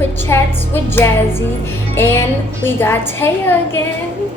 Quick Chats with Jazzy, and we got Taya again.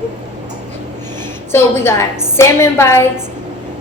So we got salmon bites,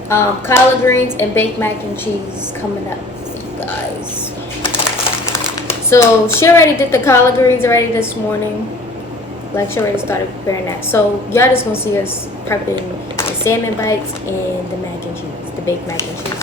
collard greens, and baked mac and cheese coming up for you guys. So she already did the collard greens already this morning. Like, she already started preparing that. So y'all just gonna see us prepping the salmon bites and the mac and cheese, the baked mac and cheese.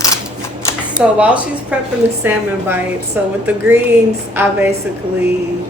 So while she's prepping the salmon bites, so with the greens, I basically,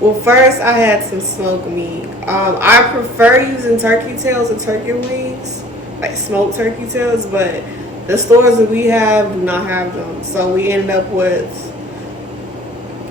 first I had some smoked meat. I prefer using turkey tails and turkey wings, like smoked turkey tails, but the stores that we have do not have them. So we ended up with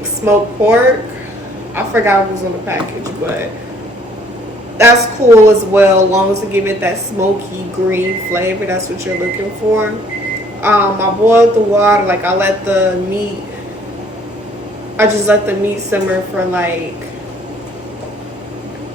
smoked pork. I forgot what was on the package, but that's cool as well, as long as to give it that smoky green flavor. That's what you're looking for. I boiled the water, like I just let the meat simmer for like,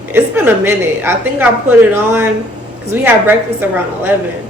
it's been a minute. I think I put it on, because we had breakfast around 11.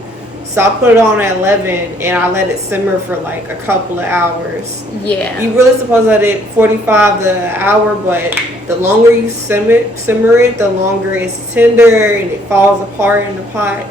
So I put it on at 11 and I let it simmer for like a couple of hours. Yeah. You really supposed to let it 45 to an hour, but the longer you simmer it, the longer it's tender and it falls apart in the pot.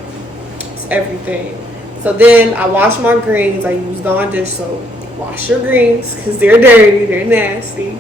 It's everything. So then I wash my greens. I use Dawn dish soap. Wash your greens because they're dirty, they're nasty.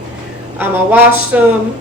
I washed them,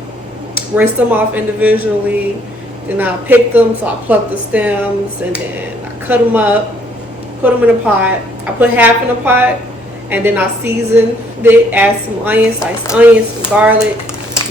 rinsed them off individually. Then I picked them, so I plucked the stems, and then I cut them up, put them in a pot. I put half in a pot, and then I seasoned it, add some onions, sliced onions, some garlic,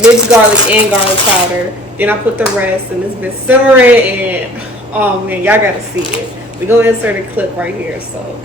mixed garlic and garlic powder. Then I put the rest, and it's been simmering, and oh man, y'all gotta see it. We're going to insert a clip right here. So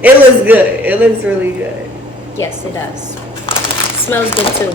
it looks good. It looks really good. Yes, it does. It smells good too.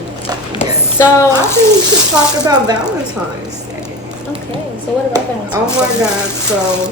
Yes. So I think we should talk about Valentine's Day. Okay, so what about Valentine's Day? Oh my God. So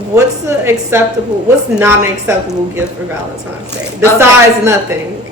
what's not an acceptable gift for Valentine's Day? Besides nothing.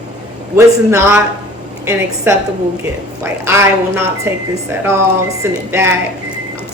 What's not an acceptable gift? Like, I will not take this at all. Send it back.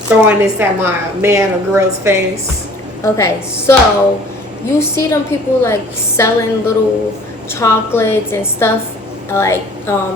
Throwing this at my man or girl's face. Okay, so you see them people like selling little chocolates and stuff, like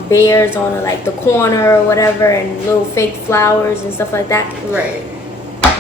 bears on like the corner or whatever, and little fake flowers and stuff like that. Right.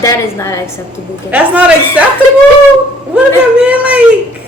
That is not acceptable. That's not acceptable. What does that mean? Like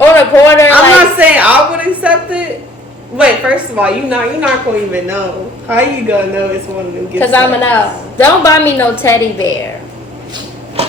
on a corner. I'm not saying I would accept it. Wait, first of all, you're not gonna even know. How you gonna know it's one of them gifts? Because I'm gonna know. Don't buy me no teddy bear.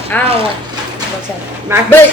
I don't want no teddy bear. But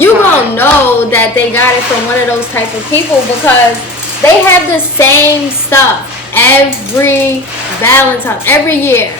you gonna know that they got it from one of those type of people, because they have the same stuff every Valentine, every year.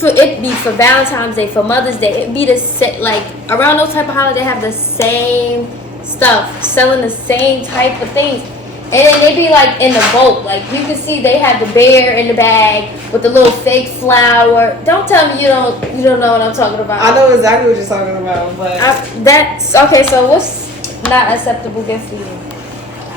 It be for Valentine's Day, for Mother's Day. It be the like around those type of holidays. They have the same stuff, selling the same type of things. And then they be like in the boat. Like, you can see they have the bear in the bag with the little fake flower. Don't tell me you don't know what I'm talking about. I know exactly what you're talking about, but that's okay. So what's not acceptable gift for you?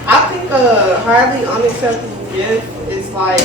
I think a highly unacceptable gift is like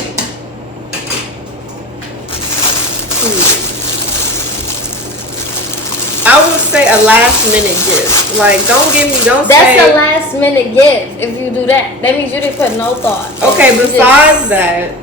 I would say a last minute gift. Like, That's a last minute gift. If you do that, that means you didn't put no thought. Okay, besides that,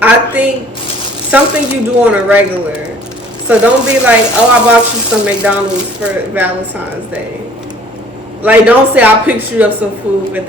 I think something you do on a regular. So don't be like, oh, I bought you some McDonald's for Valentine's Day. Like, don't say I picked you up some food for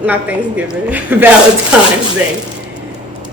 not Thanksgiving, Valentine's Day.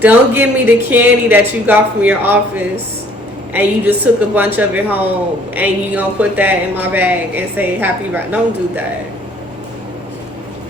Don't give me the candy that you got from your office and you just took a bunch of it home and you gonna put that in my bag and say happy birthday. Don't do that.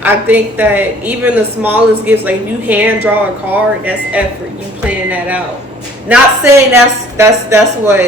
I think that even the smallest gifts, like you hand draw a card, that's effort. You plan that out. Not saying that's what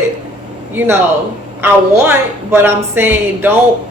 I want, but I'm saying don't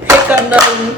pick up nothing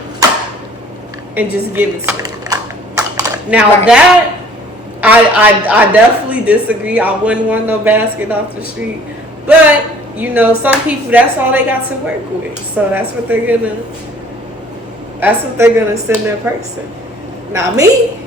and just give it to me. Now right. That I definitely disagree. I wouldn't want no basket off the street. But, some people, that's all they got to work with. So that's what they're gonna send their person. Now me,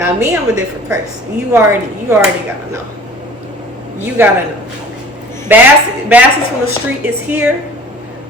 I'm a different person. You already gotta know. You gotta know. Baskets from the street is here.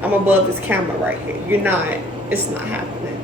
I'm above this camera right here. You're not. it's not happening.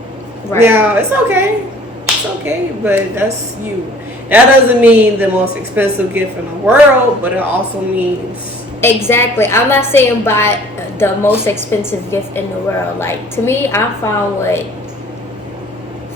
Right. Now, it's okay. It's okay, but that's you. That doesn't mean the most expensive gift in the world, but it also means... Exactly. I'm not saying buy the most expensive gift in the world. Like, to me, I'm fine with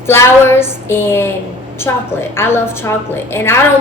flowers and chocolate. I love chocolate. And I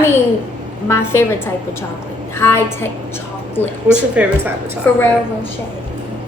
mean my favorite type of chocolate. High-tech chocolate. What's your favorite type of chocolate? Ferrero Rocher.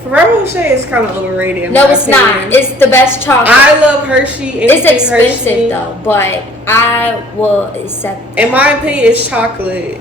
Ferrero Rocher is kind of overrated. No, it's not. It's the best chocolate. I love Hershey. It's expensive Hershey. though, but I will accept that. In my opinion, it's chocolate.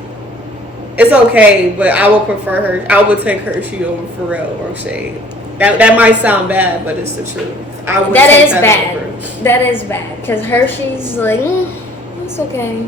It's okay, but I would prefer Hershey. I would take Hershey over Ferrero Rocher. That might sound bad, but it's the truth. That is bad. That is bad because Hershey's like, it's okay.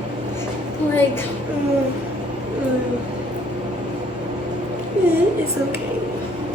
Like, it's okay.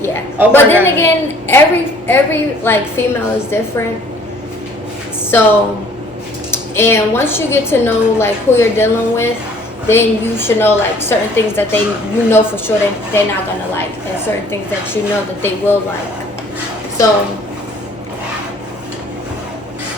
Yeah. Oh but then again, every like female is different. So, and once you get to know like who you're dealing with, then you should know like certain things that you know for sure they're not gonna like, and certain things that you know that they will like. So,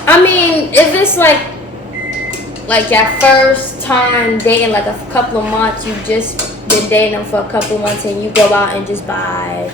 I mean, if it's like your first time dating, like a couple of months, you just been dating them for a couple of months, and you go out and just buy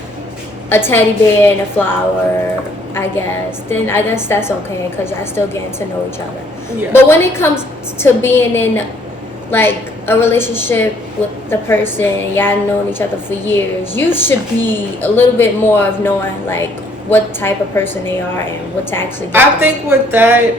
a teddy bear and a flower, I guess, then I guess that's okay because y'all still getting to know each other. Yeah. But when it comes to being in like a relationship with the person and y'all known each other for years, you should be a little bit more of knowing like what type of person they are and what to actually get I think with that,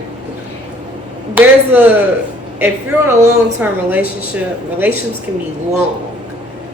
if you're in a long-term relationships can be long.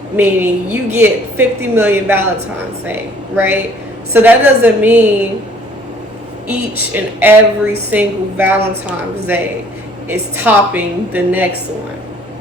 Meaning you get 50 million Valentine's Day, right? So that doesn't mean each and every single Valentine's Day is topping the next one.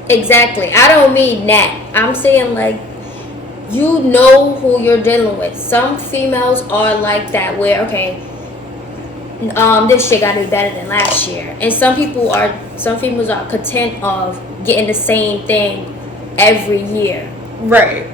Exactly. I don't mean that. I'm saying like you know who you're dealing with. Some females are like that where, okay, this shit gotta be better than last year. And some females are content of getting the same thing every year. Right.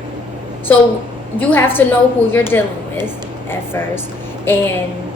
So you have to know who you're dealing with at first. And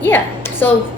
yeah, so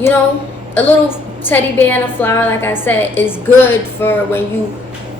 you know, a little teddy bear and a flower, like I said, is good for when you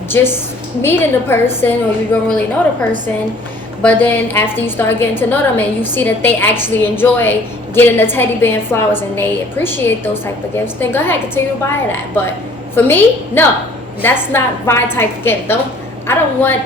just meeting the person or you don't really know the person. But then after you start getting to know them and you see that they actually enjoy getting the teddy bear and flowers and they appreciate those type of gifts, then go ahead, continue to buy that. But for me, no, that's not my type of gift. I don't want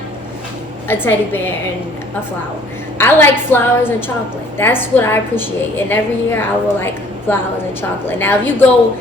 a teddy bear and a flower. I like flowers and chocolate. That's what I appreciate. And every year I will like flowers and chocolate. Now if you go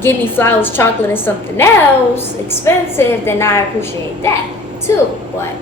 give me flowers, chocolate, and something else expensive, then I appreciate that too. But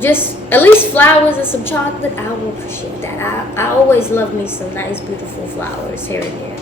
just at least flowers and some chocolate, I will appreciate that. I always love me some nice, beautiful flowers here and there.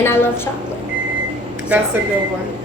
And I love chocolate. That's a good one.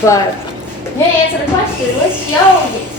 But you didn't answer the question. What's your gift?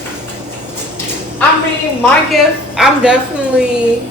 I mean, my gift, I'm definitely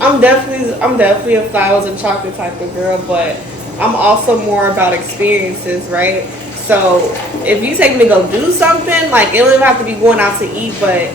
a flowers and chocolate type of girl, but I'm also more about experiences, right? So if you take me to go do something, like it don't even have to be going out to eat, but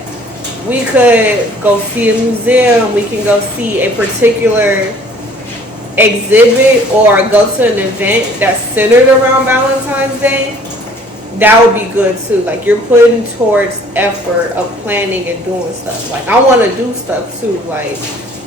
we could go see a museum, we can go see a particular exhibit or go to an event that's centered around Valentine's Day. That would be good too. Like you're putting towards effort of planning and doing stuff. Like I want to do stuff too. Like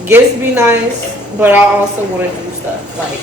gifts be nice, but I also want to do stuff. Like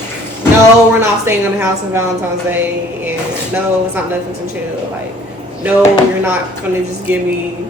no, we're not staying in the house on Valentine's Day, and no, it's not Netflix and chill. Like no, you're not gonna just give me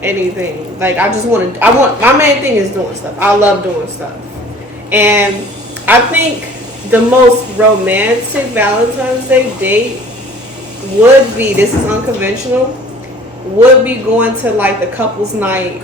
anything. Like my main thing is doing stuff. I love doing stuff, and I think the most romantic Valentine's Day date would be, this is unconventional, would be going to like the couples night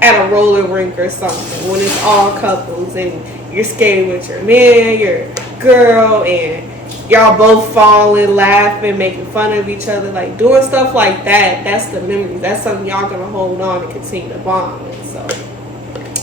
at a roller rink or something when it's all couples and you're skating with your man, your girl, and y'all both falling, laughing, making fun of each other, like doing stuff like that. That's the memories. That's something y'all gonna hold on and continue to bond with. So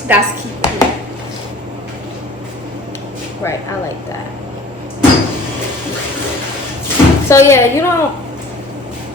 that's key. Right, I like that. So yeah, you don't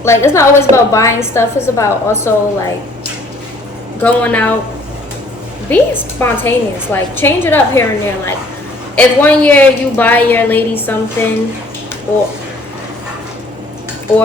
like, it's not always about buying stuff. It's about also like going out be spontaneous. Like, change it up here and there. Like, if one year you buy your lady something, or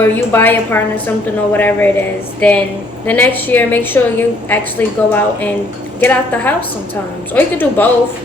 you buy your partner something or whatever it is, then the next year make sure you actually go out and get out the house sometimes. Or you could do both.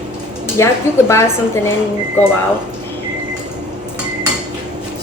Yeah, you could buy something and go out.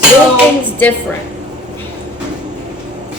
Do things different.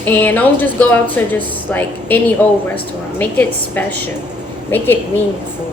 And don't just go out to just like any old restaurant. Make it special. Make it meaningful.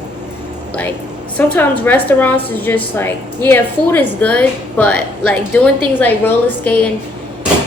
Like, sometimes restaurants is just like, yeah, food is good, but like doing things like roller skating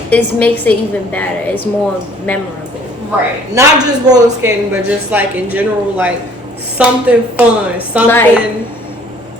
makes it even better. It's more memorable. Right. Not just roller skating, but just like in general, like something fun. Something. Like,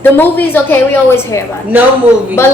the movies, okay, we always hear about it. No movies. But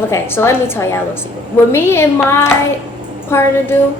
okay, so let me tell y'all a little secret. What me and my partner do,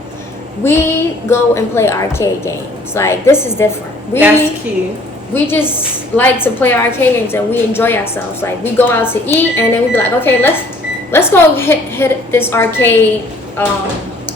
we go and play arcade games. Like, this is different. That's key. We just like to play arcade games and we enjoy ourselves. Like, we go out to eat and then we be like, okay, let's go hit this arcade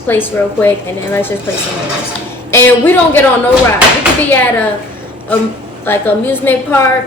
place real quick and then let's just play something else. And we don't get on no ride. We could be at a amusement park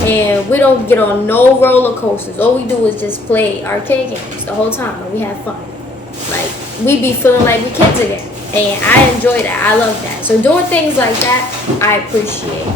and we don't get on no roller coasters. All we do is just play arcade games the whole time and we have fun. Like, we be feeling like we kids again. And I enjoy that. I love that. So doing things like that, I appreciate.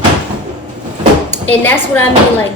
And that's what I mean, like,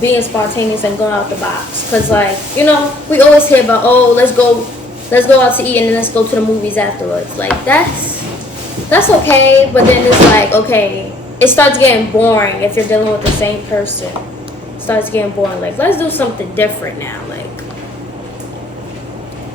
being spontaneous and going out the box. Because, like, you know, we always hear about, oh, let's go out to eat and then let's go to the movies afterwards. Like, that's okay. But then it's like, okay, it starts getting boring if you're dealing with the same person. It starts getting boring. Like, let's do something different now. Like,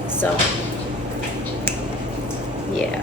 so, yeah.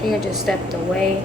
Tia just stepped away.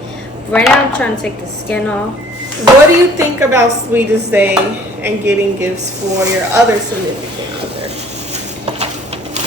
Right now I'm trying to take the skin off. What do you think about Sweetest Day and getting gifts for your other significant other?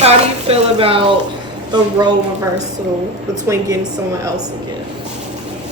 How do you feel about the role reversal between getting someone else a gift?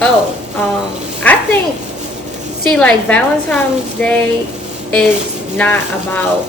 I think, see, like, Valentine's Day is not about,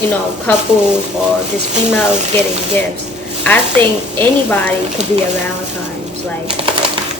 you know, couples or just females getting gifts. I think anybody could be a Valentine's, like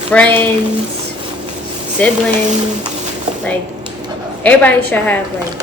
friends, siblings, like everybody should have, like,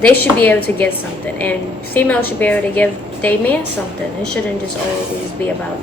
they should be able to get something, and females should be able to give their man something. It shouldn't just always be about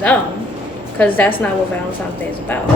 them, because that's not what Valentine's Day is about.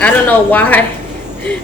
I don't know why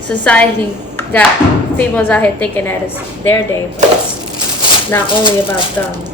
society got females out here thinking that it's their day, but it's not only about them.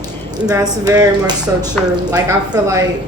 That's very much so true. Like, I feel like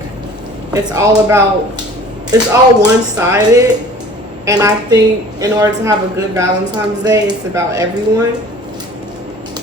it's all one-sided, and I think in order to have a good Valentine's Day, it's about everyone,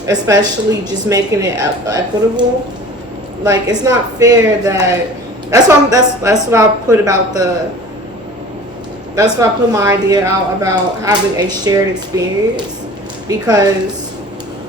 especially just making it equitable. Like, it's not fair that that's what I put my idea out about having a shared experience, because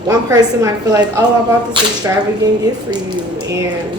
one person might feel like, oh, I bought this extravagant gift for you, and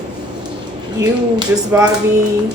you just bought me,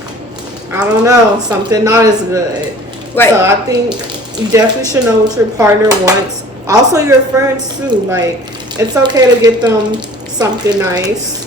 I don't know, something not as good. Right. So I think you definitely should know what your partner wants. Also, your friends too. Like, it's okay to get them something nice.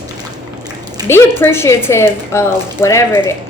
Be appreciative of whatever the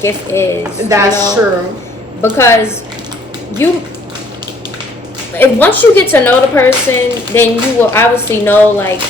gift is. That's true. Because once you get to know the person, then you will obviously know, like,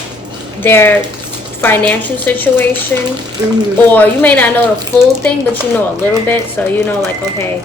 their financial situation. Mm-hmm. Or you may not know the full thing, but you know a little bit. So you know, like, okay,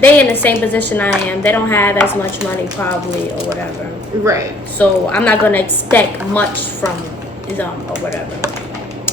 they in the same position I am. They don't have as much money probably, or whatever. Right. So I'm not going to expect much from them or whatever.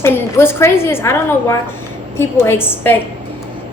And what's crazy is I don't know why people expect,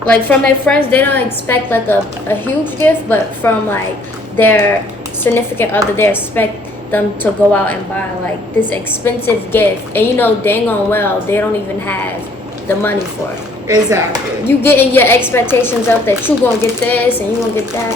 like, from their friends, they don't expect, like, a huge gift, but from, like, their significant other, they expect them to go out and buy, like, this expensive gift. And, you know, dang on well, they don't even have the money for it. Exactly. You getting your expectations up that you going to get this and you going to get that,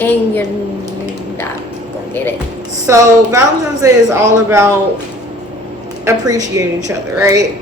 and you're not going to get it. So, Valentine's Day is all about appreciating each other, right?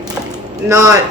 Not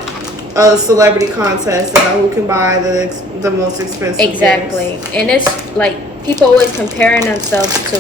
a celebrity contest about who can buy the most expensive. Exactly. Gifts. And it's like people always comparing themselves to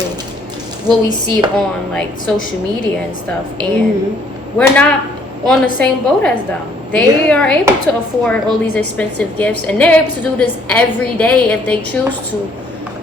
what we see on, like, social media and stuff, and we're not on the same boat as them. They are able to afford all these expensive gifts, and they're able to do this every day if they choose to.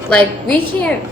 Like, we can't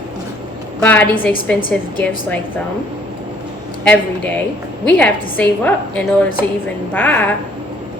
buy these expensive gifts like them every day. We have to save up in order to even buy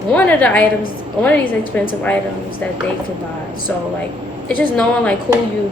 one of these expensive items that they could buy. So, like, it's just knowing, like, who you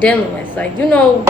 dealing with. Like, you know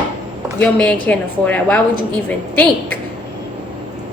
your man can't afford that. Why would you even think?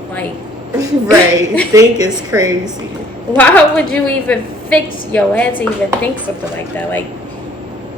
Like, right. Think is crazy. Why would you even fix your head to even think something like that? Like,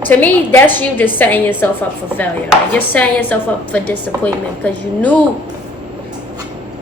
to me, that's you just setting yourself up for failure. Like, you're setting yourself up for disappointment because you knew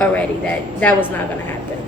already that was not going to happen.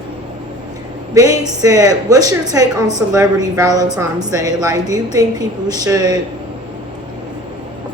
Being said, what's your take on Celebrity Valentine's Day? Like, do you think people should...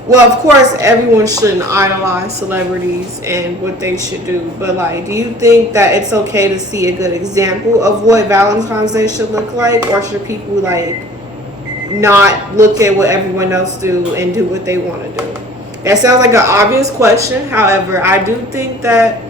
Well, of course, everyone shouldn't idolize celebrities and what they should do. But, like, do you think that it's okay to see a good example of what Valentine's Day should look like? Or should people, like, not look at what everyone else do and do what they want to do? That sounds like an obvious question. However, I do think that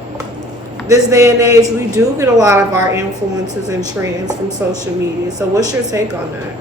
this day and age, we do get a lot of our influences and trends from social media. So what's your take on that?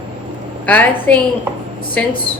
I think since,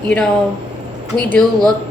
you know, we do look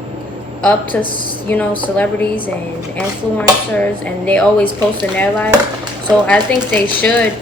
up to, you know, celebrities and influencers, and they always post in their lives. So I think they should,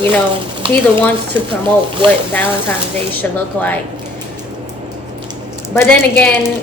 you know, be the ones to promote what Valentine's Day should look like. But then again,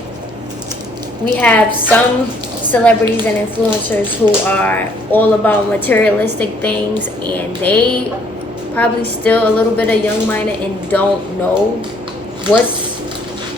we have some celebrities and influencers who are all about materialistic things, and they probably still a little bit of young-minded and don't know what's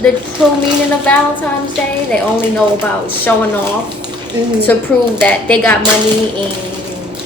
the true meaning of Valentine's Day. They only know about showing off to prove that they got money, and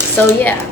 so yeah.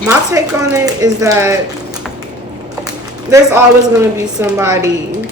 My take on it is that there's always going to be somebody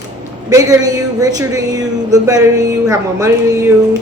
bigger than you, richer than you, look better than you, have more money than you.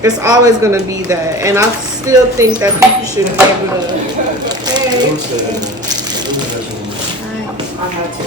There's always going to be that. And I still think that people should be able to... Hey. I had to.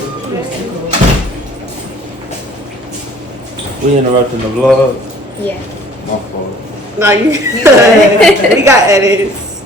We interrupting the vlog? Yeah. My fault. No, you good. We got edits.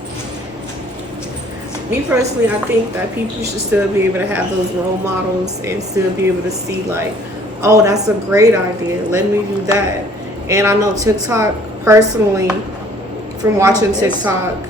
Me personally, I think that people should still be able to have those role models and still be able to see, like, oh, that's a great idea. Let me do that. And I know TikTok, personally, from watching TikTok,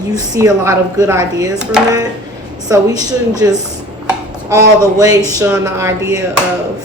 you see a lot of good ideas from that. So we shouldn't just all the way shun the idea of,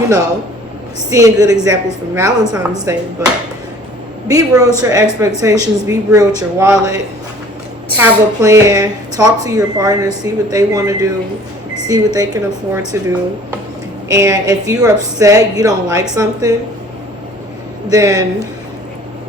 you know, seeing good examples from Valentine's Day. But be real with your expectations. Be real with your wallet. Have a plan. Talk to your partner. See what they want to do. See what they can afford to do. And if you're upset, you don't like something, then,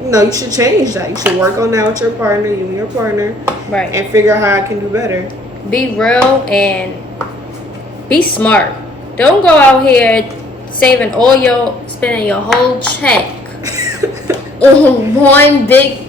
you know, you should change that. You should work on that with your partner, you and your partner. Right. And figure out how I can do better. Be real and be smart. Don't go out here spending your whole check on one big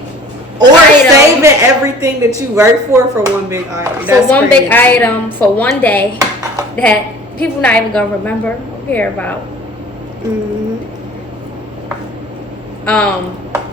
item. Saving everything that you work for one big item. For one big item for one day that people not even gonna remember or care about.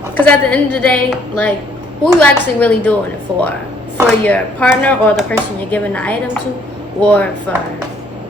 Because at the end of the day, like, who you actually really doing it for? For your partner or the person you're giving the item to, or for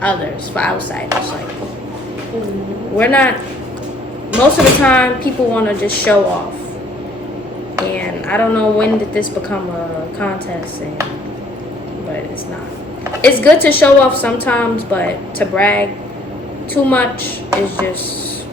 others, for outsiders? Like, we're not. Most of the time, people want to just show off, and I don't know when did this become a contest, but it's not. It's good to show off sometimes, but to brag too much is just,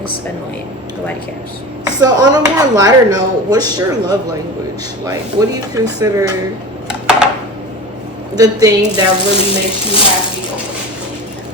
it's annoying. Nobody cares. So on a more lighter note, what's your love language? Like, what do you consider the thing that really makes you happy?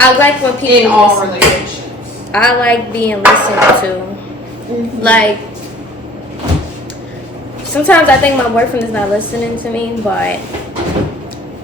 I like when people In all listen. relationships. I like being listened to. Like, sometimes I think my boyfriend is not listening to me, but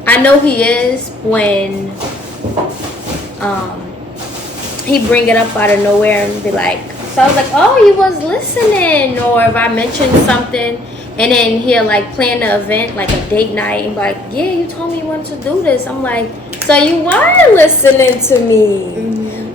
I know he is when he bring it up out of nowhere and be like, so I was like, oh, you was listening. Or if I mentioned something and then he'll like plan the event, like a date night, and be like, yeah, you told me you wanted to do this. I'm like, so you are listening to me.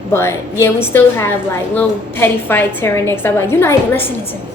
But yeah, we still have like little petty fights here and there. I'm like, you're not even listening to me.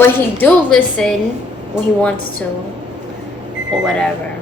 but he do listen when he wants to, or whatever.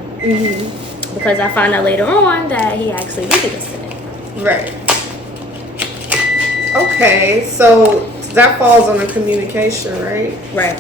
Because I find out later on that he actually really listening. Right. Okay, so that falls under communication, right? Right.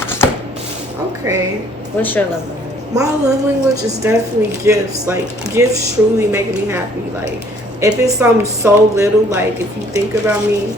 Okay. What's your love language? My love language is definitely gifts. Like, gifts truly make me happy. Like, if it's something so little, like, if you think about me,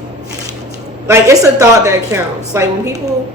like, it's a thought that counts. Like, when people,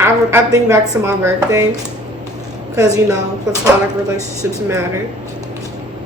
I think back to my birthday, because, you know, platonic relationships matter.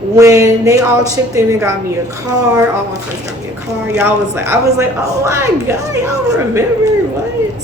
When they all chipped in and got me a car, all my friends got me a car, I was like, oh my God, y'all remember what?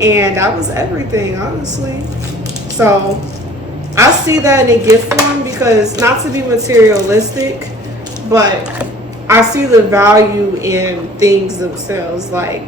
And that was everything, honestly. So I see that in a gift form because, not to be materialistic, but I see the value in things themselves. Like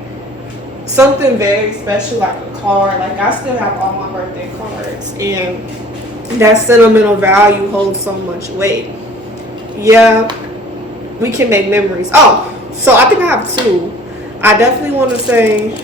something very special, like a car. Like I still have all my birthday cards, and that sentimental value holds so much weight. Yeah, we can make memories. Oh, so I think I have two. I definitely want to say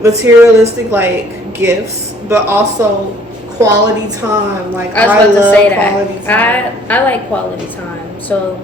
materialistic, like gifts, but also quality time. Like I was about to say that. I like quality time. So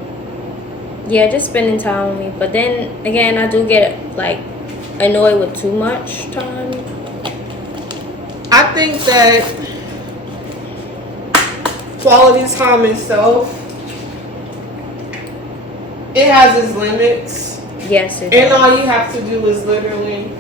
yeah, just spending time with me. But then again, I do get like annoyed with too much time. I think that quality time itself, it has its limits. Yes, it and does. all you have to do is literally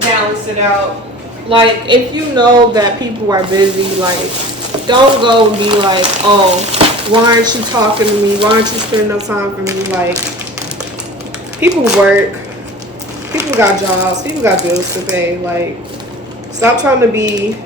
balance it out. Like, if you know that people are busy, like, don't go and be like, oh, why aren't you talking to me? Why aren't you spending no time for me? Like, people work. People got jobs. People got bills to pay. Like, stop trying to be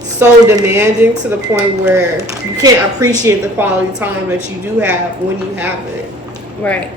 so demanding to the point where you can't appreciate the quality time that you do have when you have it. Right.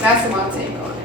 That's my take on it.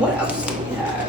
What else do we have?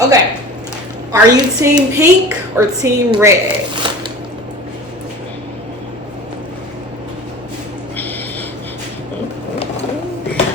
Okay. Are you team pink or team red?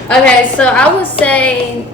Okay, so I would say,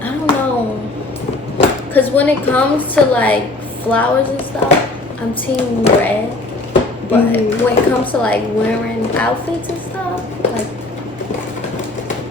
I don't know, because when it comes to like flowers and stuff, I'm team red. But when it comes to like wearing outfits and stuff, like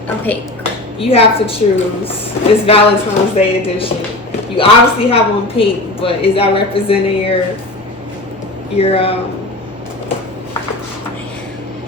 I'm pink. You have to choose. It's Valentine's Day edition. You obviously have on pink, but is that representing your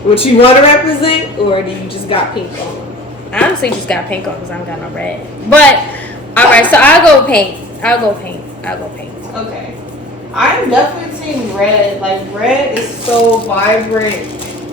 what you want to represent, or do you just got pink on? I honestly just got pink on because I don't got no red. But alright, so I'll go pink. Okay. I'm definitely team red. Like, red is so vibrant.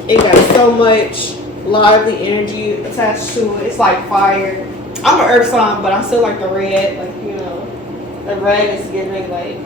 It got so much lively energy attached to it. It's like fire. I'm an earth sign, but I still like the red. Like, you know, the red is giving like,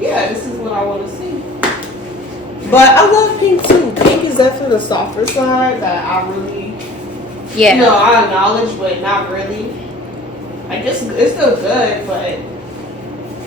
yeah, this is what I want to see. But I love pink too. Pink is definitely the softer side that I really, Yeah. you know, I acknowledge, but not really. I guess it's still good, but,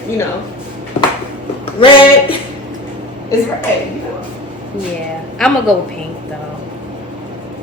you know, red is red, you know. Yeah. I'm going to go with pink though.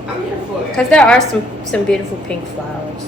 I'm here for it. Because there are some beautiful pink flowers.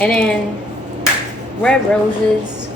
And then red roses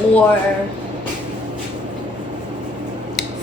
or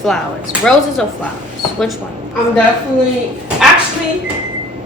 flowers. Roses or flowers? Which one? I'm definitely, actually,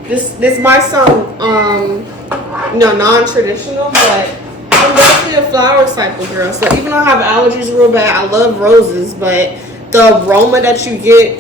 this might sound, non-traditional, but I'm definitely a flower type of girl. So even though I have allergies real bad, I love roses, but the aroma that you get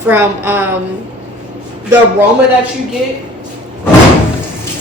from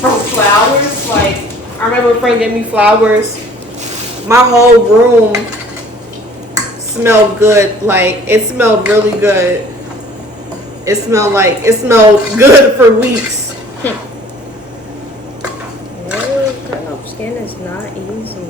flowers, like, I remember a friend gave me flowers. My whole room smelled good. Like, it smelled really good. It smelled good for weeks. Cutting up skin is not easy.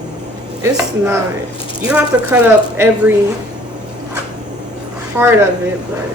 It's not. You don't have to cut up every part of it, but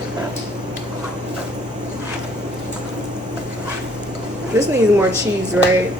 this needs more cheese, right?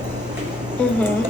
Okay.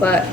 But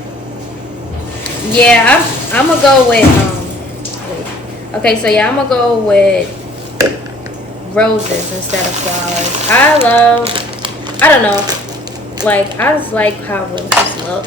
Yeah, I'm gonna go with wait. Okay, so yeah, I'm gonna go with roses instead of flowers. I don't know, like I just like how roses look.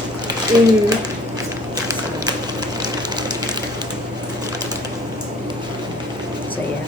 So yeah,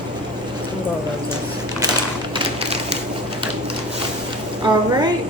I'm going roses. All right.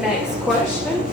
Next question.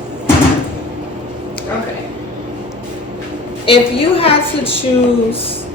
Okay. If you had to choose,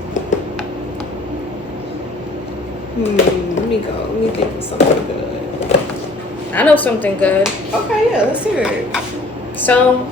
let me go. Let me think of something good. I know something good. Okay, yeah, let's hear it. So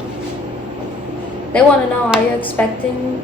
they want to know: are you expecting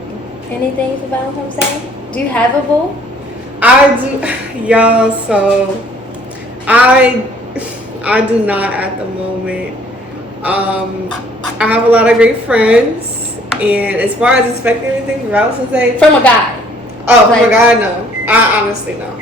anything for Valentine's Day? Do you have a boo? I do, y'all. So I do not at the moment. I have a lot of great friends, and as far as expecting anything for Valentine's Day From a guy. oh, from a guy, no. I honestly no.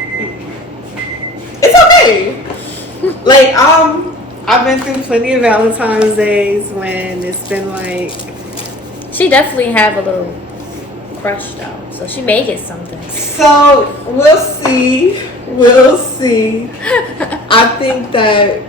It's okay. Like I've been through plenty of Valentine's Days when it's been like. She definitely have a little crush though, so she may get something. So we'll see. We'll see. I think that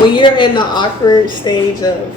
when you're in the awkward stage of,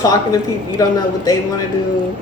talking to people, you don't know what they want to do.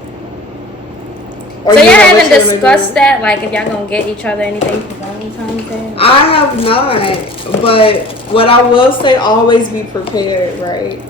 So y'all haven't discussed that, like if y'all gonna get each other anything for Valentine's Day? I have not, but what I will say, always be prepared, right?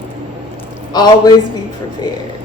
Always be prepared.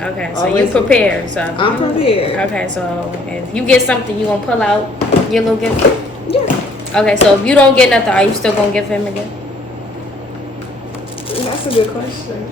Okay, so you prepared. So I'm prepared. Okay, so if you get something, you gonna pull out your little gift? Yeah. Okay, so if you don't get nothing, are you still gonna give him a gift? That's a good question.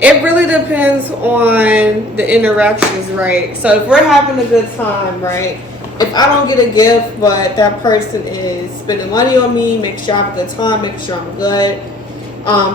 It really depends on the interactions, right? So if we're having a good time, right? If I don't get a gift, but that person is spending money on me, make sure I have a good time, make sure I'm good,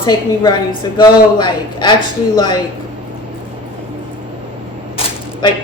take me where I need to go, like actually like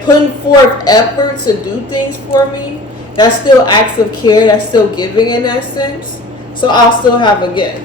putting forth effort to do things for me, that's still acts of care, that's still giving in that sense. So I'll still have a gift.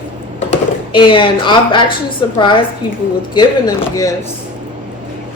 And I've actually surprised people with giving them gifts.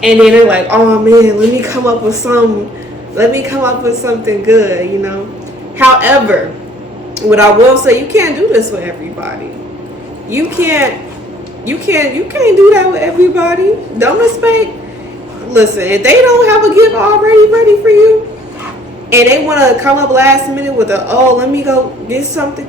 And then they're like, oh man, let me come up with something good, However, what I will say, you can't do this with everybody. You can't do that with everybody. Don't expect. Listen, if they don't have a gift already ready for you, and they want to come up last minute with let me go get something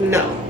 no.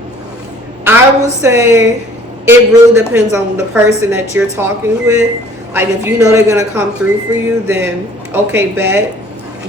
I would say it really depends on the person that you're talking with. Like if you know they're gonna come through for you, then okay, bet.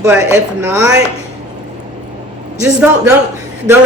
But if not, just don't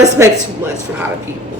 expect too much from other people.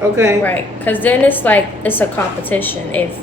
Okay. Right, because then it's like it's a competition. If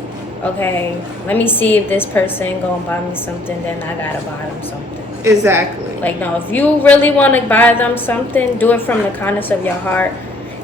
let me see if this person gonna buy me something, then I gotta buy them something. Exactly. Like no, if you really want to buy them something, do it from the kindness of your heart,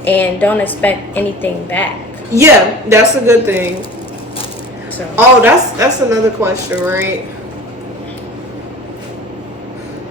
and don't expect anything back. Yeah, that's a good thing. So. Oh, that's another question, right?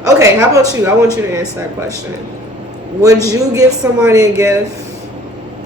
Okay, how about you? I want you to answer that question. Would you give somebody a gift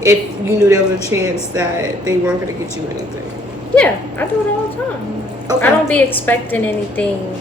if you knew there was a chance that they weren't going to get you anything? Yeah, I do it all the time. Okay. I don't be expecting anything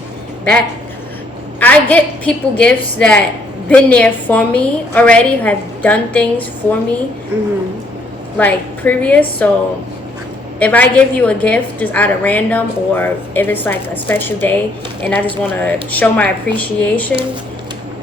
back. I get people gifts that been there for me already, have done things for me, like previous. So if I give you a gift just out of random, or if it's like a special day and I just want to show my appreciation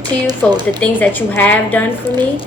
to you for the things that you have done for me,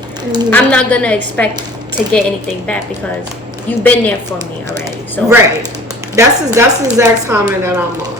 I'm not gonna expect to get anything back because you've been there for me already. So right, that's the exact timing that I'm on.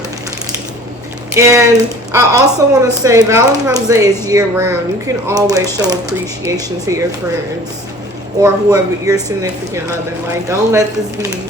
And I also want to say Valentine's Day is year round. You can always show appreciation to your friends or whoever your significant other. Like, don't let this be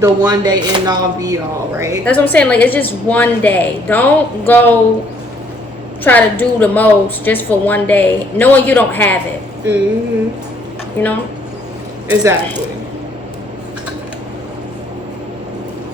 the one day end all be all, right? That's what I'm saying. Like, it's just one day. Don't go try to do the most just for one day, knowing you don't have it. You know? Exactly.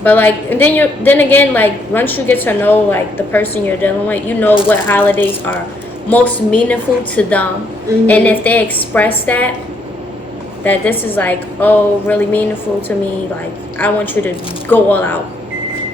But like, and then again, like once you get to know like the person you're dealing with, you know what holidays are most meaningful to them, and if they express that, that this is like, oh, really meaningful to me, like I want you to go all out,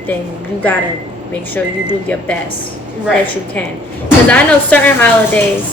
then you gotta make sure you do your best that you can. Because I know certain holidays,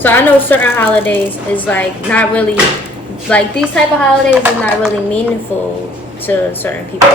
so I know certain holidays is like not really, like these type of holidays is not really meaningful to certain people.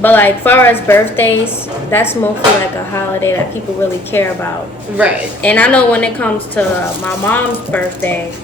But like far as birthdays, that's mostly like a holiday that people really care about. Right. And I know when it comes to my mom's birthday,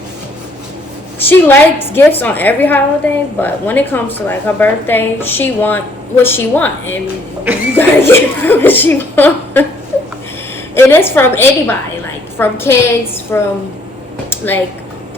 she likes gifts on every holiday, but when it comes to like her birthday, she want what she want, and you gotta give her what she want. And it's from anybody, like from kids, from like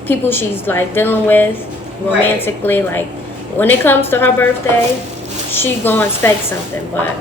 people she's like dealing with romantically. Like when it comes to her birthday, she gonna expect something, but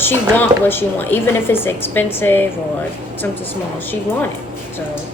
she want what she want, even if it's expensive or something small. She want it. So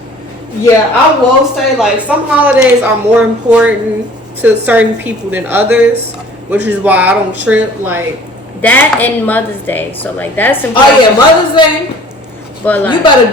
yeah, I will say like some holidays are more important to certain people than others, which is why I don't trip like that and Mother's Day. So like that's important. Oh yeah, Mother's Day. But like,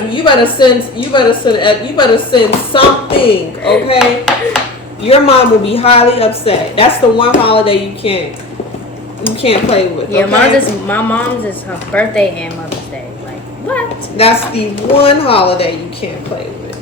you better send something, okay? Your mom will be highly upset. That's the one holiday you can't play with. Yeah, okay? my mom's is her birthday and Mother's Day. Like what? That's the one holiday you can't play with.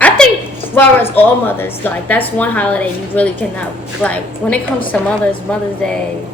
I think as far as all mothers, like that's one holiday you really cannot, like when it comes to Mother's Day.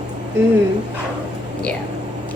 Yeah.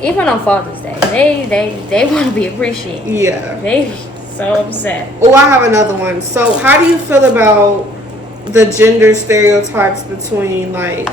Even on Father's Day, they want to be appreciated. Yeah. They so upset. Oh, I have another one. So, how do you feel about the gender stereotypes between like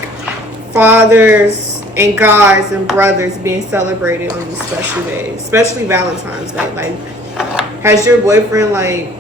fathers and guys and brothers being celebrated on these special days, especially Valentine's Day? Like, has your boyfriend like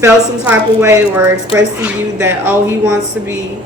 felt some type of way or expressed to you that he wants to be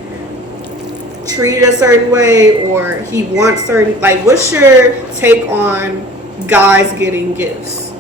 treated a certain way, or he wants certain, like, what's your take on guys getting gifts?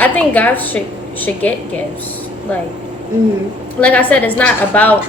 I think guys should get gifts. Like like I said, it's not about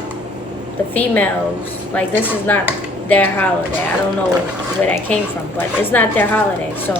the females. Like this is not their holiday. I don't know where that came from, but it's not their holiday, so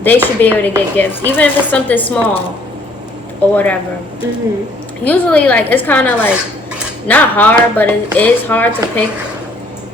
they should be able to get gifts, even if it's something small or whatever. Usually, like it's kind of like not hard, but it is hard to pick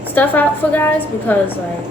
stuff out for guys because like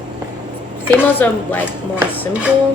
females are like more simple,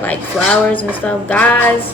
like flowers and stuff. Guys,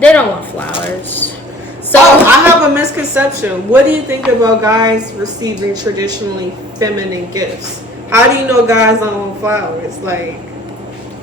they don't want flowers. So I have a misconception. What do you think about guys receiving traditionally feminine gifts? How do you know guys don't want flowers? Like,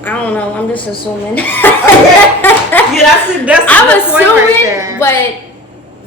I don't know. I'm just assuming. Okay. Yeah, that's I'm assuming, assuming, but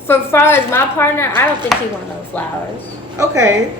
for far as my partner, I don't think he wants no flowers. Okay.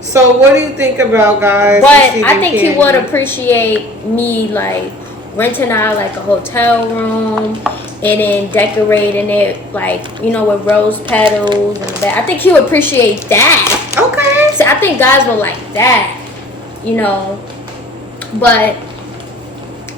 So what do you think about guys? But I think he would appreciate me like renting out like a hotel room and then decorating it like, you know, with rose petals and that. I think he would appreciate that. Okay. So I think guys will like that, you know. But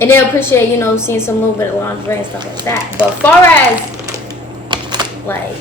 and they'll appreciate, you know, seeing some little bit of lingerie and stuff like that. But far as like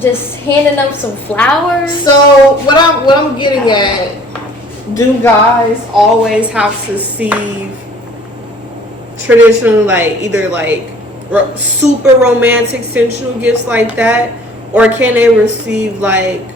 just handing them some flowers. So what I'm getting at, do guys always have to receive traditional like either like super romantic sensual gifts like that, or can they receive like,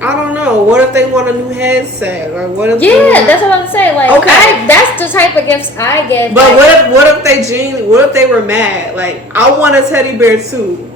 I don't know, what if they want a new headset, or what if that's what I'm saying. Like, okay, that's the type of gifts I get. But like, what if they were mad? Like, I want a teddy bear too.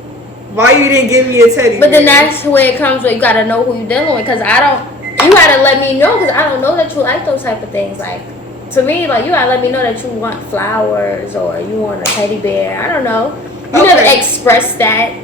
Why you didn't give me a teddy bear? But then that's where it comes where you gotta know who you're dealing with. Cause you gotta let me know, cause I don't know that you like those type of things. Like, to me, like, you gotta let me know that you want flowers or you want a teddy bear. I don't know. You never express that.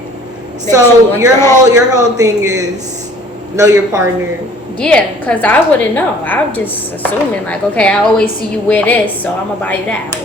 So your whole thing is know your partner. Yeah, cause I wouldn't know. I'm just assuming like, okay, I always see you wear this, so I'm gonna buy you that.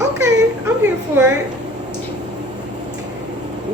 Okay, I'm here for it.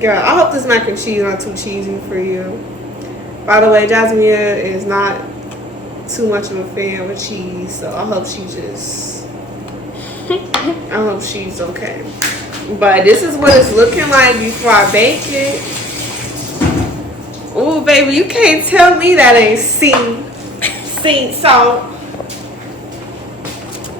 Girl, I hope this mac and cheese not too cheesy for you. By the way, Jjasmia is not too much of a fan of cheese, so I hope she's okay. But this is what it's looking like before I bake it. Ooh, baby, you can't tell me that ain't seen salt.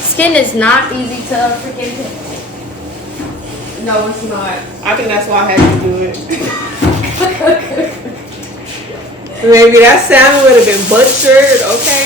Skin is not easy to freaking pick. No, it's not. I think that's why I had to do it. Maybe that salmon would have been butchered, okay?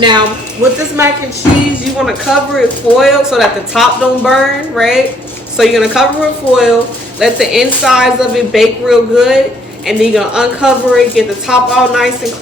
Now, with this mac and cheese, you want to cover it foil so that the top don't burn, right? So you're going to cover it foil, let the insides of it bake real good, and then you're going to uncover it, get the top all nice and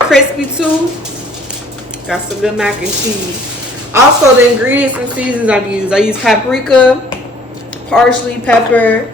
crispy too. Got some good mac and cheese. Also, the ingredients and seasons I use paprika, parsley, pepper,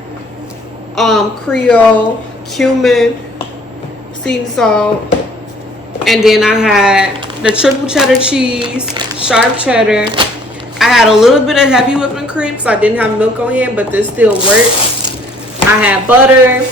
Creole, cumin, sea salt, and then I had the triple cheddar cheese, sharp cheddar. I had a little bit of heavy whipping cream because I didn't have milk on hand, but this still works. I had butter.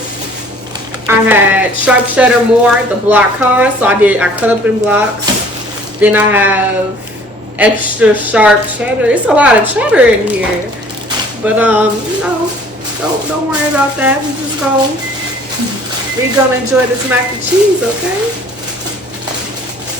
I had sharp cheddar more, the block kind, so I cut up in blocks. Then I have extra sharp cheddar. It's a lot of cheddar in here, but you know, don't worry about that. We're gonna enjoy this mac and cheese, okay?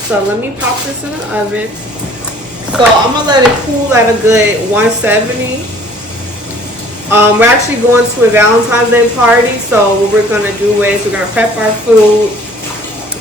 So let me pop this in the oven. So I'm gonna let it cool at a good 170. We're actually going to a Valentine's Day party, so what we're gonna do is we're gonna prep our food,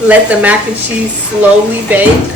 let the mac and cheese slowly bake,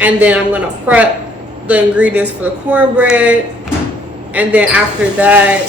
and then I'm gonna prep the ingredients for the cornbread, and then after that,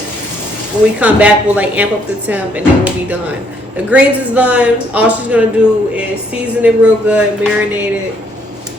when we come back, we'll like amp up the temp, and then we'll be done. The greens is done. All she's gonna do is season it real good, marinate it,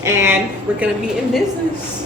and we're gonna be in business.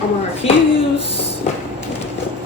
I'm gonna use.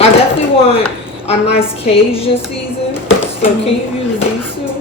I definitely want a nice Cajun season. So can you use these two?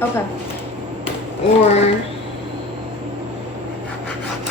Okay. Or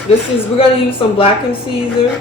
we're gonna use some blackened Caesar,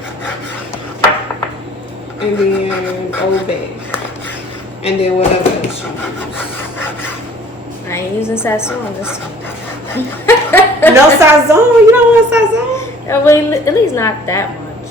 and then Old Bay, and then whatever else you use. I ain't using Sazon on this one. No Sazon? You don't want Sazon? Well, at least not that much.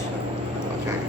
Okay.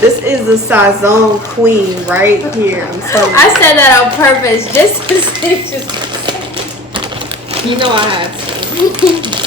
This is the Sazon queen right here. I'm telling you. I said that on purpose, just to You know I had to.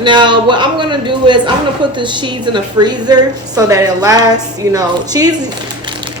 Now, what I'm going to do is I'm going to put this cheese in the freezer so that it lasts. You know, cheese,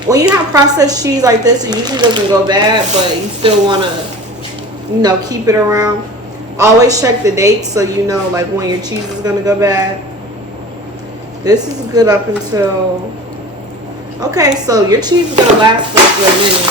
when you have processed cheese like this, it usually doesn't go bad, but you still want to, you know, keep it around. Always check the date so you know, like, when your cheese is going to go bad. This is good up until... Okay, so your cheese is going to last for a minute.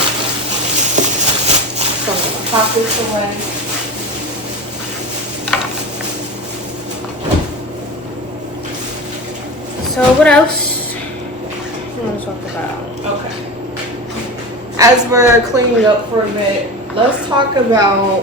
So I'm going to pop this away. So what else I want to talk about? Okay. As we're cleaning up for a bit, let's talk about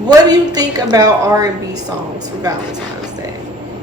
what do you think about R&B songs for Valentine's Day?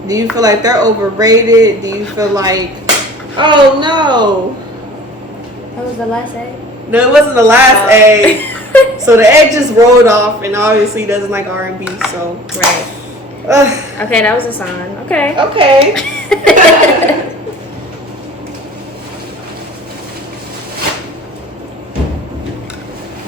Do you feel like they're overrated? Do you feel like, oh no, That was the last egg? no, it wasn't the last egg. So the egg just rolled off, and obviously doesn't like R&B. So Right. Okay, that was a sign. Okay. Okay.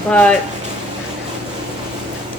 But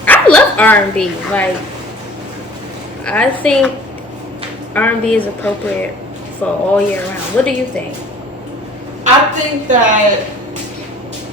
I love R&B. Like, I think R&B is appropriate for all year round. What do you think? I think that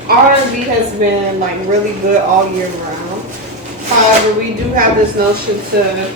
R&B has been like really good all year round. However, we do have this notion to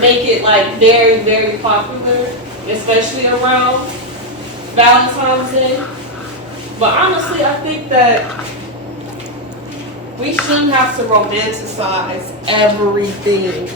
make it like very, very popular, especially around Valentine's Day. But honestly, I think that we shouldn't have to romanticize everything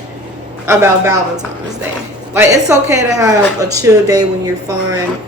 about Valentine's Day. Like, it's okay to have a chill day when you're fine,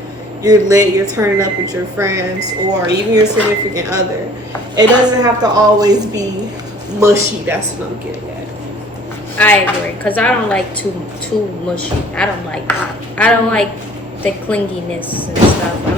you're lit, you're turning up with your friends, or even your significant other. It doesn't have to always be mushy. That's what I'm getting at. I agree, because I don't like too mushy. I don't like the clinginess and stuff. I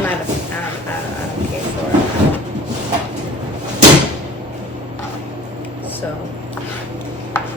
don't care for it. So,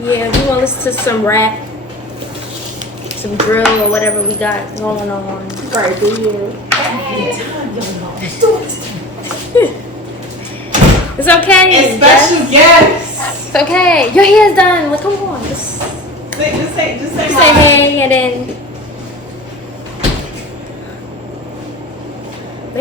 yeah, we want to listen to some rap, some drill, or whatever we got going on. Right, do you? It's okay. And special guests. It's okay. Your hair's done. Like, come on. Just Just say say hey, and then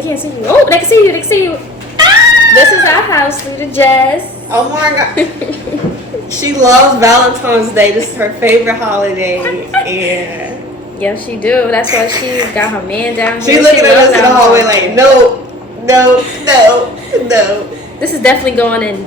They can't see you. Oh, they can see you. They can see you. Ah! This is our house through the Jazz. Oh my God. She loves Valentine's Day. This is her favorite holiday. And Yes, she do. That's why she got her man down here. she looking at us in the hallway Valentine's like, Day. no. This is definitely going in.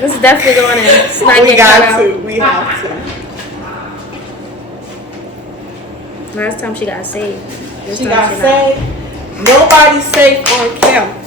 This is definitely going in. It's not We getting cut got out. to. We have to. Last time she got saved. This She time got not. saved. Nobody's safe on camera.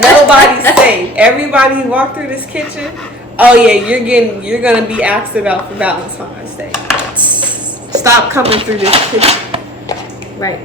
Nobody's safe. Everybody who walked through this kitchen. Oh yeah, you're gonna be asked about for Valentine's Day. Stop coming through this kitchen. Right.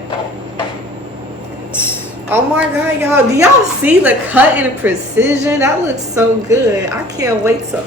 Oh my God, y'all! Do y'all see the cut and the precision? That looks so good. I can't wait to.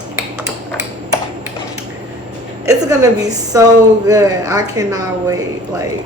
It's gonna be so good. I cannot wait. Like,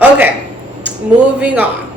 Okay, moving on.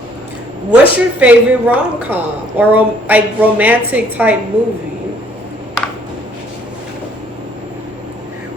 What's your favorite rom-com or like romantic type movie?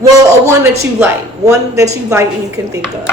Well, a one that you like. One that you like and you can think of.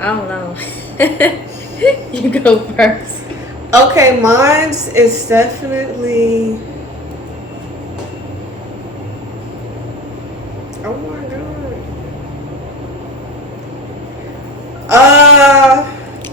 I don't know. You go first. Okay, mine's is definitely. Oh my God.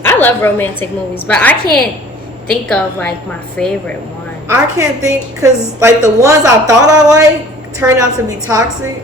I love romantic movies, but I can't think of like my favorite one. I can't think because like the ones I thought I liked turned out to be toxic.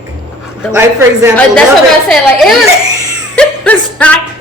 Like for example, that's Love what I It- said. Like it was not.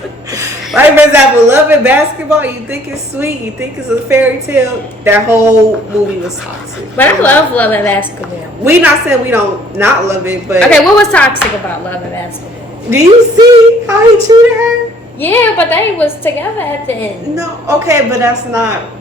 Like for example, Love and Basketball. You think it's sweet, you think it's a fairy tale. That whole movie was toxic. But I love Love and Basketball. We not saying we don't not love it, but Okay, what was toxic about Love and Basketball? do you see how he treated her? Yeah, but they was together at the end. No, okay, but that's not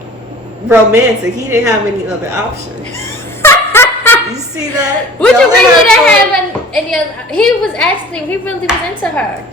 romantic. He didn't have any other options. You see that? What you Y'all mean he let didn't her have any other? He really was into her.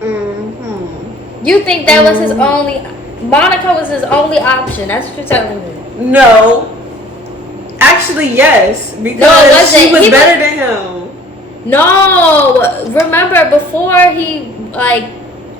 Mm-hmm. You think that was his only? Monica was his only option. That's what you're telling me. No. Actually, yes, because No, it wasn't. she was He better than him. No, remember before he like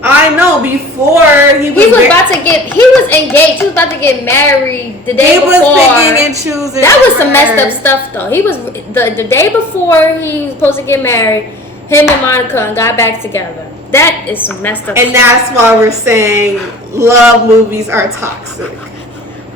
I know. Before he was he was engaged. He was about to get married the day he before. was picking and choosing. That was some her. messed up stuff though. He was the day before he was supposed to get married. Him and Monica and got back together. That is some messed up. And stuff. that's why we're saying love movies are toxic.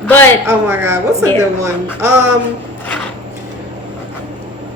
But Oh my God, what's a good one?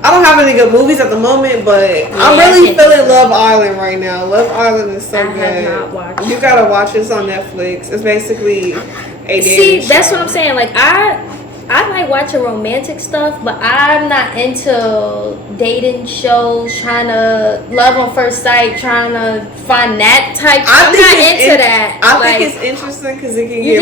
I don't have any good movies at the moment, but I'm really feeling Love Island right now. Love Island is so I good. have not watched You gotta watch this on Netflix. It's basically a dating see, that's show. what I'm saying. Like I like watching romantic stuff, but I'm not into dating shows, trying to love on first sight, trying to find that type. I'm not into that. I think it's interesting because it can get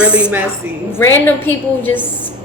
really messy. Random people just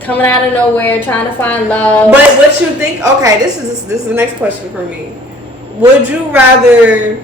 coming out of nowhere trying to find love. But what you think? Okay, this is the next question for me. Would you rather?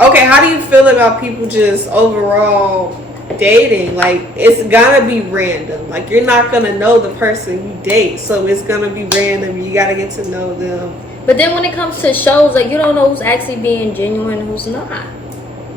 Okay, how do you feel about people just overall dating? Like it's gonna be random. Like you're not gonna know the person you date, so it's gonna be random. You gotta get to know them. But then when it comes to shows, like you don't know who's actually being genuine and who's not.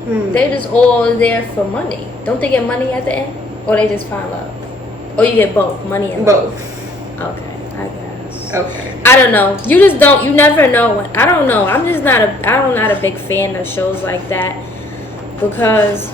They're just all there for money. Don't they get money at the end, or they just find love? Or you get both, money and love? Both. Okay, I guess. Okay. I don't know. You just don't. You never know. I don't know. I'm just not a. I'm not a big fan of shows like that because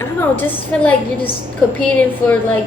I don't know. Just feel like you're just competing for like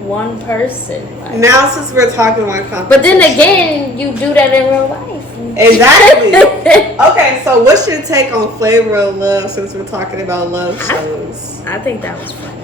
one person. Like, Now since we're talking about competition, but then again, you do that in real life. Exactly. Okay, so what's your take on Flavor of Love since we're talking about love shows? I think that was funny.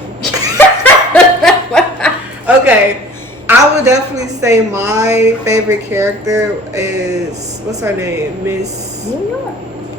Okay, I would definitely say my favorite character is what's her name, Miss New York.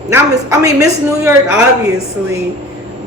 Not Miss. I mean Miss New York, obviously.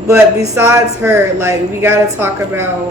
But besides her, like we gotta talk about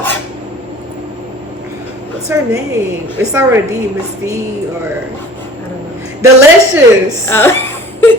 what's her name? It's not with a D, Miss D or I don't know. Delicious.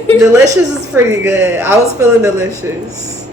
Delicious is pretty good. I was feeling Delicious.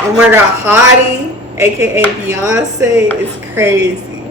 Oh my God, Hottie, aka Beyonce, is crazy.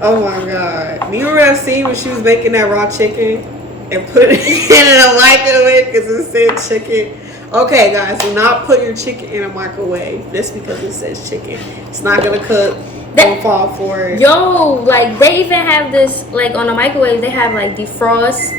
Oh my god. Do you remember that scene when she was making that raw chicken and put it in a microwave because it said chicken? Okay, guys, do not put your chicken in a microwave just because it says chicken. It's not gonna cook. Don't fall for it. Yo, like they even have this, like on the microwave, they have like defrost.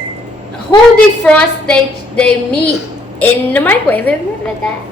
Who defrost they meat in the microwave? Have you ever did that?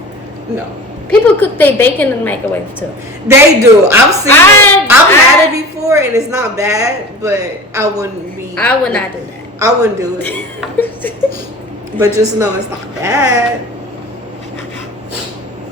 No. People cook their bacon in the microwave too. They do. I've seen it. I've had it before and it's not bad, but I would not do that. I wouldn't do it. But just know it's not bad.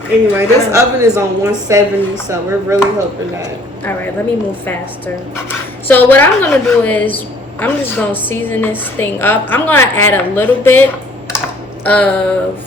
Anyway, this oven is on 170, so we're really hoping that. Alright, let me move faster. So what I'm gonna do is I'm just gonna season this thing up. I'm gonna add a little bit of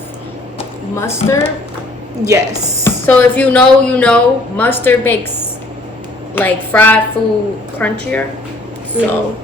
mustard. Yes. So if you know, you know, mustard makes like fried food crunchier. So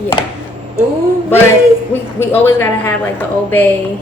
yeah. Ooh. But we always gotta have like the Old Bay,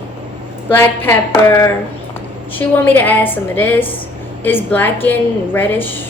black pepper. She want me to add some of this. It's blackened reddish.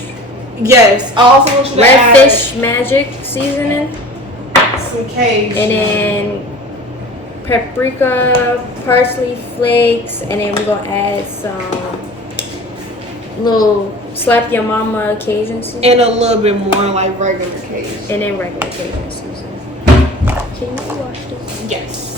Yes. I also want you to add redfish magic seasoning. Some Cajun. And then paprika, parsley flakes, and then we're gonna add some little slap your mama Cajun seasoning. And a little bit more like regular Cajun. And then regular Cajun seasoning. Can you wash this? Yes.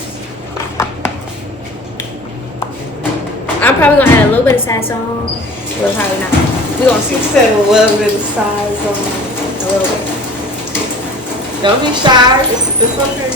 I'm probably gonna add a little bit of sazon. Well, probably not. We're gonna see. She said a little bit of sazon. A little bit. Don't be shy. It's okay.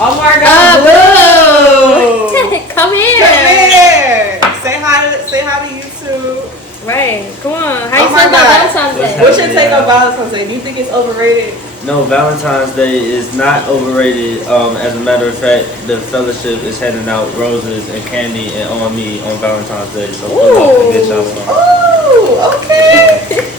Oh my God, Blue! Come here. Come here. Say hi to YouTube. Right. Come on. How you Oh my feel about God. Valentine's Day? What's your take on Valentine's Day? Do you think it's overrated? No, Valentine's Day is not overrated. As a matter of fact, the fellowship is handing out roses and candy and on me on Valentine's Day. So come on and get y'all some. Ooh, okay.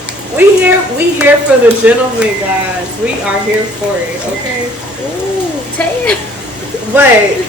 We here for the gentleman, guys. We are here for it, okay? Ooh, Tay. But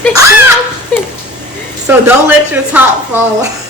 so don't let your top fall off.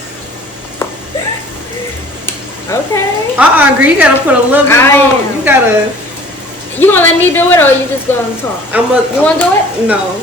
Okay. Girl, you gotta put a little bit more. You gotta. You gonna let me do it or you just gonna talk? You wanna do it? No.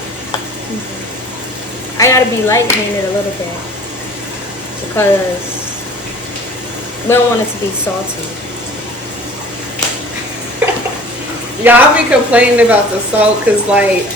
I gotta be light-handed a little bit because we don't want it to be salty. Y'all be complaining about the salt because, like,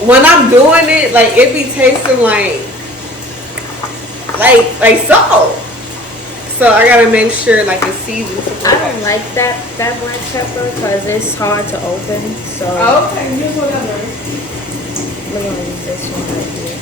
when I'm doing it, like, it be tasting like salt. So I gotta make sure, like, it's seasoned. I don't like that black pepper because it's hard to open. So okay, use whatever. we're gonna use this one right here.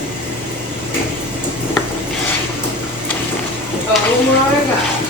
Oh my God.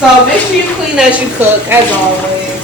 So make sure you clean as you cook, as always.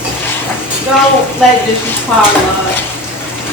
Don't let dishes pile up.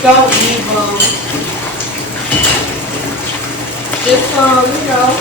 Don't leave them. Just you know.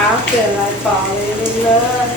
I feel like falling in love.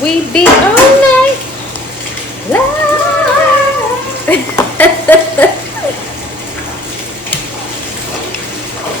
We be all night.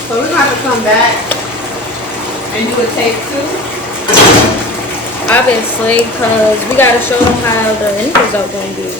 So we're gonna have to come back and do a take 2. Obviously, because we gotta show them how the end result gonna be.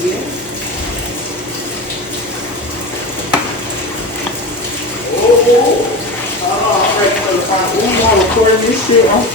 Yeah.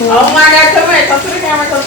Oh my God, come here, come to the camera. Come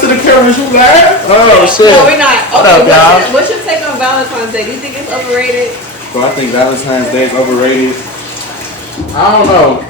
to the camera, you laugh? Oh shit. No, we're not. What Okay, up, y'all? what's your take on Valentine's Day? Do you think it's overrated? So I think Valentine's Day is overrated. I don't know.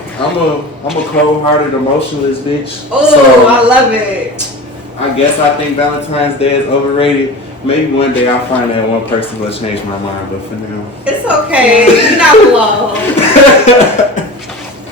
I'm a cold-hearted, emotionless bitch. Oh, so I love it. I guess I think Valentine's Day is overrated. Maybe one day I'll find that one person will change my mind, but for now. It's okay. You're not alone.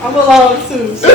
I'm alone too. So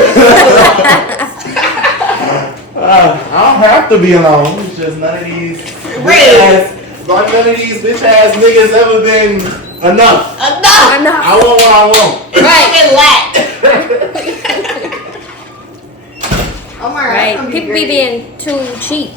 I don't have to be alone. It's just none of these bitch ass niggas ever been enough. Enough. I want what I want. Right, it lack. Oh my God. Right. People be being too cheap.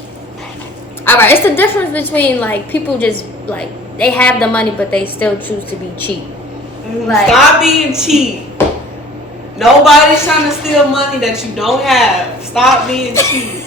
All right, it's the difference between like people just like they have the money but they still choose to be cheap. Like, stop being cheap. Nobody's trying to steal money that you don't have. Stop being cheap.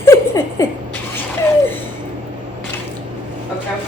Okay.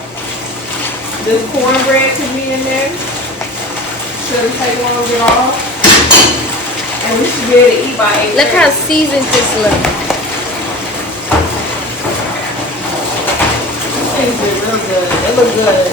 This cornbread could be in there. Shouldn't take long to get off. And we should be able to eat by 8. Look how seasoned this looks. Things look real good. It looks good.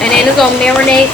And then it's gonna marinate.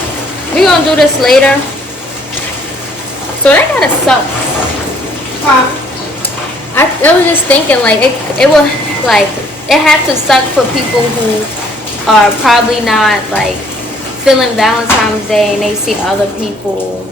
We're gonna do this later. So that kinda sucks. Huh? I was just thinking like it will like it has to suck for people who are probably not like feeling Valentine's Day and they see other people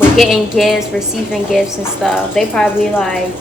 with getting gifts, receiving gifts and stuff. They probably like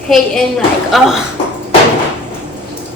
hating like, oh.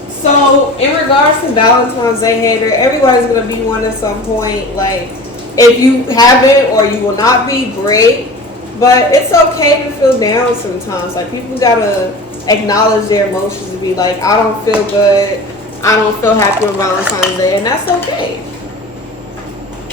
So in regards to Valentine's Day hater, everybody's gonna be one at some point. Like, if you haven't or you will not be, great. But it's okay to feel down sometimes. Like, people gotta acknowledge their emotions and be like, I don't feel good. I don't feel happy on Valentine's Day, and that's okay.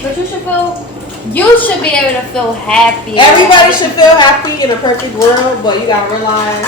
But you should be able to feel happy. Everybody should feel happy in a perfect world, but you gotta realize.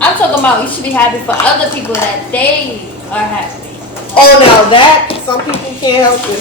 I'm talking about you should be happy for other people that they are happy. Oh, now that some people can't help it.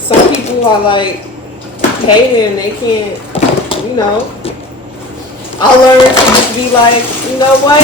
Some people are like hating and they can't. You know, I learned to just be like, you know what?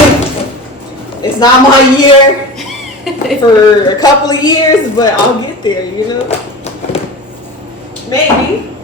It's not my year for a couple of years, but I'll get there. You know, maybe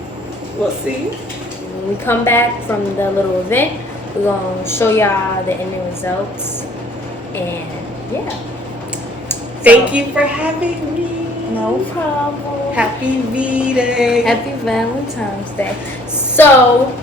we'll see. When we come back from the little event, we're going to show y'all the ending results. And yeah. Thank you for having me. No problem. Happy V-Day. Happy Valentine's Day. So,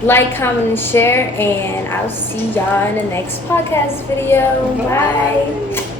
like, comment, and share. And I'll see y'all in the next podcast video. Bye.